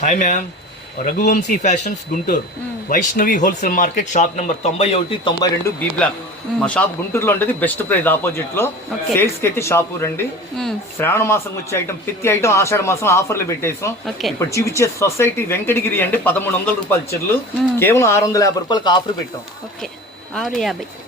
Hi ma'am, Raghuvanshi fashions Guntur, Vaishnavi wholesale market, shop number 91, 92 B block. మా shop గుంటూరులో ఉంటుంది, best price opposite లో. Sales కి అయితే షాపు రండి. శ్రావణ మాసం వచ్చే ఐటమ్, ప్రతి ఐటమ్ ఆషాఢ మాసం ఆఫర్లు పెట్టేసాం. ఇప్పుడు చూపించే సొసైటీ వెంకటగిరి అండి, 1100 రూపాయల చీరలు కేవలం 650 రూపాయలకి ఆఫర్ పెట్టాం.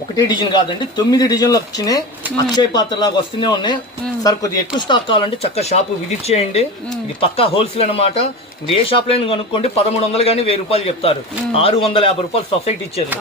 ఒకటే డిజైన్ కాదండి, 9 డిజైన్లు వచ్చినాయి. అక్షయ పాత్ర లాగా వస్తూనే ఉన్నాయి. సార్ కొద్దిగా ఎక్కువ స్టాక్ కావాలంటే చక్క షాపు విజిట్ చేయండి. ఇది పక్కా హోల్సేల్ అనమాట. మీరు ఏ షాప్ లో కనుక్కోండి, 1300 కానీ 1000 రూపాయలు చెప్తారు. 650 రూపాయలు సొసైటీ ఇచ్చేది.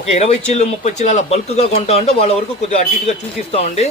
ఒక 20 చీళ్ళు 30 చీళ్ళు అలా బల్క్ గా కొంటా ఉంటే వాళ్ళ వరకు కొద్దిగా అటు ఇటుగా చూపిస్తామండి.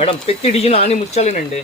మేడం ప్రతి డిజైన్ ఆని ముచ్చాలేనండి.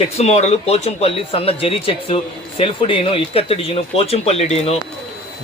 చెక్స్ మోడల్, పోచంపల్లి సన్న జరీ చెక్స్, సెల్ఫ్ డీను, ఇక్కత్ డిజైన్, పోచంపల్లి డీను,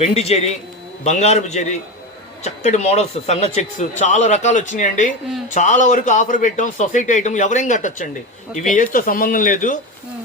వెండి జరీ, బంగారపు జరీ, చక్కటి మోడల్స్, సన్న చెక్స్, చాలా రకాలు వచ్చినాయండి. చాలా వరకు ఆఫర్ పెట్టాం. సొసైటీ ఐటమ్ ఎవరైనా కట్టొచ్చండి. ఇవి ఏజ్ తో సంబంధం లేదు.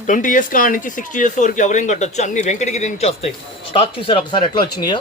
20 ఇయర్స్ కాడ నుంచి 60 ఇయర్స్ వరకు ఎవరైనా కట్టొచ్చు. అన్ని వెంకటగిరి నుంచి వస్తాయి. స్టాక్ చూసారు ఒకసారి ఎట్లా వచ్చినాయో.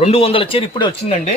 200 చీర ఇప్పుడే వచ్చిందండి.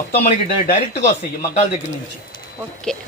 మొత్తం మనకి డైరెక్ట్ గా వస్తాయి మగ్గాల దగ్గర నుంచి.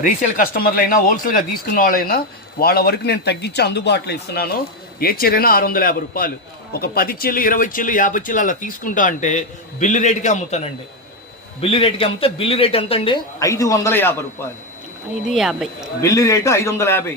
రీసేల్ కస్టమర్లు అయినా, హోల్సేల్ గా తీసుకున్న వాళ్ళైనా వాళ్ళ వరకు నేను తగ్గించి అందుబాటులో ఇస్తున్నాను. ఏ చీరైనా 650 రూపాయలు. ఒక 10 చీరలు 20 చీరలు 50 చీరలు అలా తీసుకుంటా అంటే బిల్లు రేటుకే అమ్ముతానండి. బిల్లు రేటుకి అమ్మితే బిల్లు రేట్ ఎంత అండి? 550 రూపాయలు. 550 బిల్లు రేటు 550.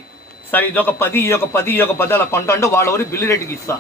సరే ఇదొక 10, ఇదొక 10, ఇదొక 10 అలా కొంటా అంటే వాళ్ళ వరకు బిల్లు రేటుకి ఇస్తా.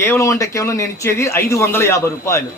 కేవలం అంటే కేవలం నేను ఇచ్చేది 550 రూపాయలు.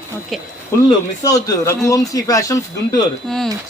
ఫుల్ మిస్ అవుతు. రఘువంశీ ఫ్యాషన్స్ గుంటూరు.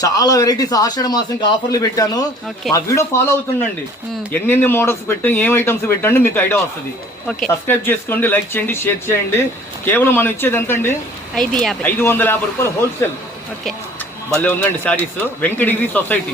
చాలా వెరైటీస్ ఆషాఢ మాసం ఆఫర్లు పెట్టాను. ఆ వీడియో ఫాలో అవుతుండండి. ఎన్ని మోడల్స్ పెట్టాను, ఏం ఐటమ్స్ పెట్టండి మీకు ఐడియా వస్తుంది. సబ్స్క్రైబ్ చేసుకోండి, లైక్ చేయండి, షేర్ చేయండి. కేవలం మనం ఇచ్చేది ఎంత అండి? 550 రూపాయలు హోల్సేల్. భలే ఉందండి శారీస్. వెంకటగిరి సొసైటీ.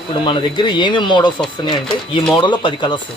ఇప్పుడు మన దగ్గర ఏమేమి మోడల్స్ వస్తున్నాయి అంటే, ఈ మోడల్లో 10 కలర్స్,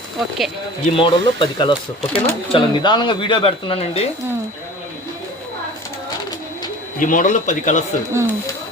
ఈ మోడల్లో 10 కలర్స్. ఓకేనా? చాలా నిదానంగా వీడియో పెడుతున్నానండి. ఈ మోడల్లో 10 కలర్స్.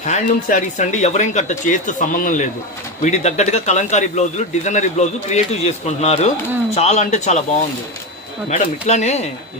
హ్యాండ్లూమ్ శారీస్ అండి, ఎవరైనా కట్ట చేస్తే సంబంధం లేదు. వీటి తగ్గట్టుగా కలంకారీ బ్లౌజులు, డిజైనరీ బ్లౌజులు క్రియేటివ్ చేసుకుంటున్నారు. చాలా అంటే చాలా బాగుంది మేడం. ఇట్లానే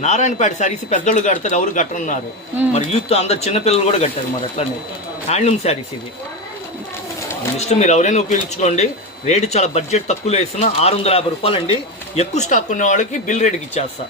నారాయణపేట శారీస్ పెద్దోళ్ళు కడతారు, ఎవరు కట్టరన్నారు. మరి యూత్ అందరు చిన్నపిల్లలు కూడా కట్టారు. మరి అట్లానే హ్యాండ్లూమ్ శారీస్ ఇవి. ఇష్టం మీరు ఎవరైనా ఉపయోగించుకోండి. రేటు చాలా బడ్జెట్ తక్కువలో వేస్తున్నా. 650 రూపాయలు అండి. ఎక్కువ స్టాక్ ఉన్న వాళ్ళకి బిల్ రేటుకి ఇచ్చేస్తా.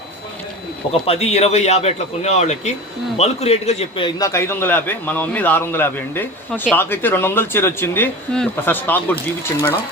ఒక 10, 20, 50 అట్లా కొనే వాళ్ళకి బల్క్ రేటుగా చెప్పే. ఇందాక 550, మనం అమ్మేది 650 అండి. స్టాక్ అయితే 200 చీర వచ్చింది. ఒకసారి స్టాక్ కూడా చూపించండి మేడం.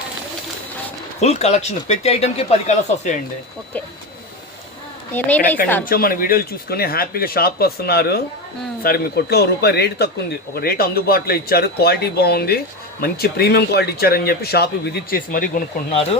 Full collection. ప్రతి ఐటమ్ కి 10 కలర్స్ వస్తాయండి. ఎక్కడి నుంచో మన వీడియోలు చూసుకుని హ్యాపీగా షాప్ వస్తున్నారు. సరే మీ కొట్లో ₹1 రేటు తక్కువ ఉంది, ఒక రేటు అందుబాటులో ఇచ్చారు, క్వాలిటీ బాగుంది, మంచి ప్రీమియం క్వాలిటీ ఇచ్చారని చెప్పి షాపు విజిట్ చేసి మరీ కొనుక్కుంటున్నారు.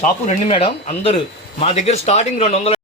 షాపు రండి మేడం అందరూ. మా దగ్గర స్టార్టింగ్ 200